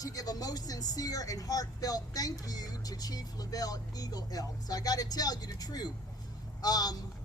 To give a most sincere and heartfelt thank you to Chief Lavelle Eagle Elk. So I got to tell you the truth.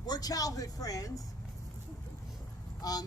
We're childhood friends.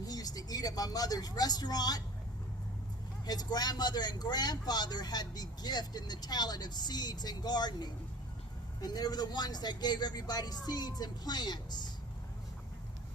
He used to eat at my mother's restaurant. His grandmother and grandfather had the gift and the talent of seeds and gardening. And they were the ones that gave everybody seeds and plants.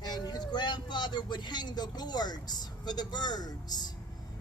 And his grandfather would hang the gourds for the birds,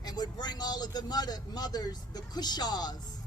and would bring all of the mothers, the kushaws,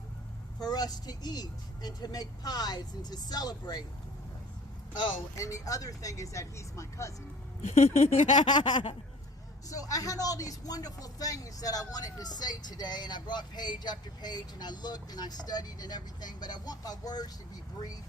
for us to eat and to make pies and to celebrate. Oh, and the other thing is that he's my cousin. So I had all these wonderful things that I wanted to say today, and I brought page after page, and I looked and I studied and everything, but I want my words to be brief,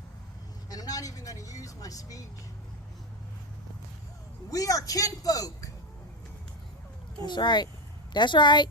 and I'm not even going to use my speech. We are kinfolk. That's right. That's right.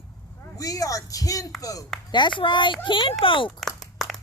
We are kinfolk. That's right. Kinfolk.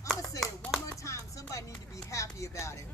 I'm going to say it one more time. Somebody need to be happy about it.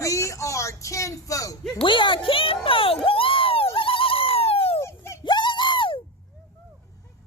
We are kinfolk. We are kinfolk. Woo!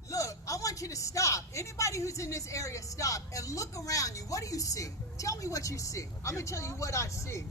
Look, I want you to stop. Anybody who's in this area, stop and look around you. What do you see? Tell me what you see. I'm going to tell you what I see.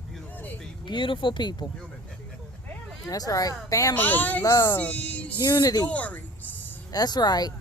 Beautiful people. That's right. Family, I love, see unity. Stories. That's right.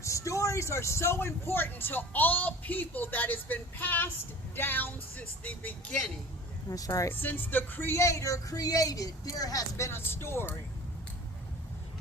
Stories are so important to all people that has been passed down since the beginning. That's right. Since the Creator created, there has been a story.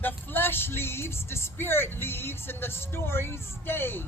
The flesh leaves, the spirit leaves, and the story stays.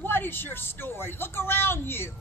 What is your story? Look around you.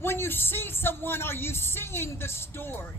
When you see someone, are you seeing the story?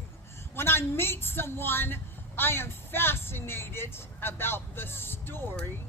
When I meet someone, I am fascinated about the story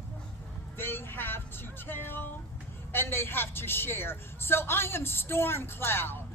they have to tell and they have to share. So I am storm cloud.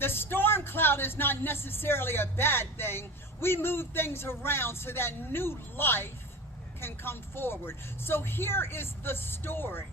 The storm cloud is not necessarily a bad thing. We move things around so that new life can come forward. So here is the story.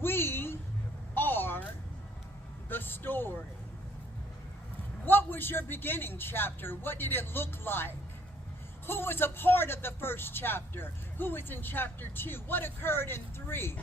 We are the story. What was your beginning chapter? What did it look like? Who was a part of the first chapter? Who was in chapter 2? What occurred in 3?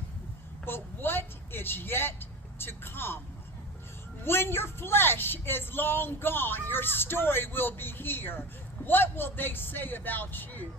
But what is yet to come? When your flesh is long gone, your story will be here. What will they say about you?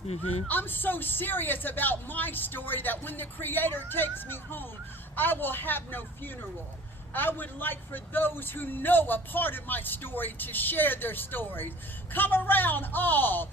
I'm so serious about my story that when the Creator takes me home, I will have no funeral. I would like for those who know a part of my story to share their stories. Come around all.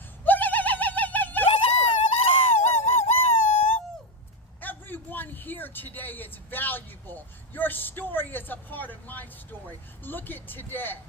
Everyone here today is valuable. Your story is a part of my story. Look at today.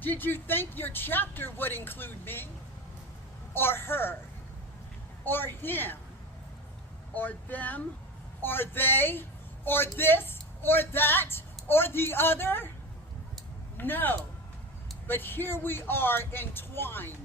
Did you think your chapter would include me? Or her? Or him? Or them? Or they? Or this? Or that? Or the other? No. But here we are entwined.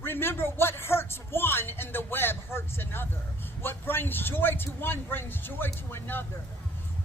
Remember, what hurts one in the web hurts another. What brings joy to one brings joy to another.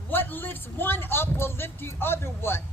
What lifts one up will lift the other what?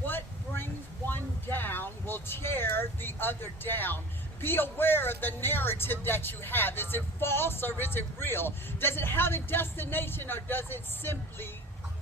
What brings one down will tear the other down. Be aware of the narrative that you have. Is it false or is it real? Does it have a destination or does it simply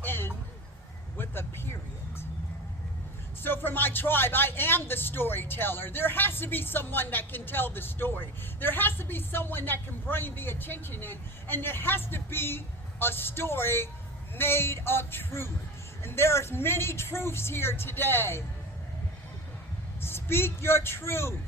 end with a period? So for my tribe, I am the storyteller. There has to be someone that can tell the story. There has to be someone that can bring the attention in. And there has to be a story made of truth. And there's many truths here today. Speak your truth.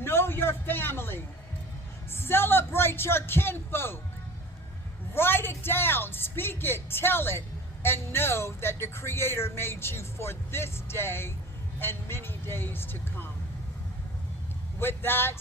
Know your family. Celebrate your kinfolk. Write it down. Speak it. Tell it. And know that the Creator made you for this day and many days to come. With that,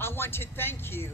I want to thank you.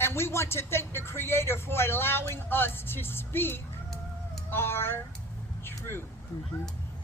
And we want to thank the Creator for allowing us to speak our truth.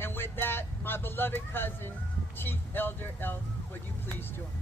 And with that, my beloved cousin, Chief Elder Elk, would you please join me?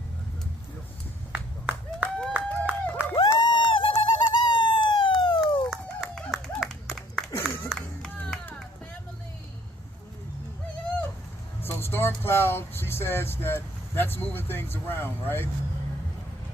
So Storm Cloud, she says that that's moving things around, right?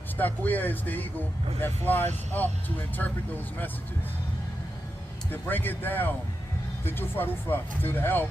Stakuya is the eagle that flies up to interpret those messages. to bring it down to Jufarufa, to the elk,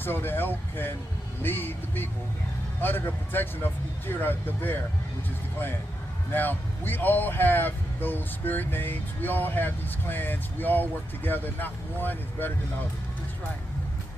so the elk can lead the people under the protection of Itira, the bear, which is the clan. Now, we all have those spirit names. We all have these clans. We all work together. Not one is better than the other. That's right.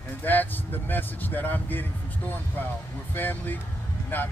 And that's the message that I'm getting from Storm Cloud. We're family. Not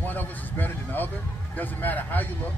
one of us is better than the other. It doesn't matter how you look.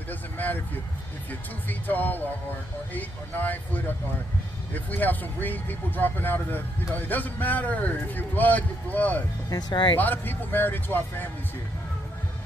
It doesn't matter if you're 2 feet tall or 8 or 9 foot or if we have some green people dropping out of the, it doesn't matter. If you're blood, you're blood. That's right. A lot of people married into our families here.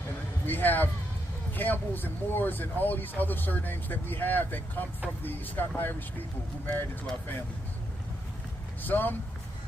And we have Campbells and Moores and all these other surnames that we have that come from the Scotch-Irish people who married into our families. Some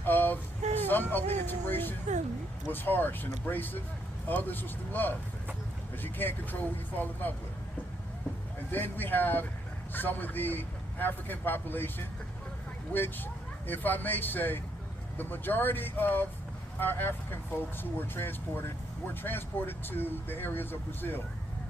of the integration was harsh and abrasive. Others was through love, because you can't control who you fall in love with. And then we have some of the African population, which, if I may say, the majority of our African folks who were transported to the areas of Brazil,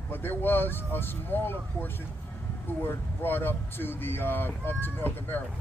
but there was a smaller portion who were brought up to North America.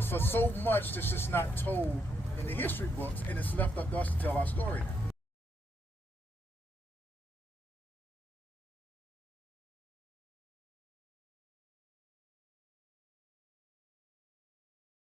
So much that's just not told in the history books, and it's left up to us to tell our story.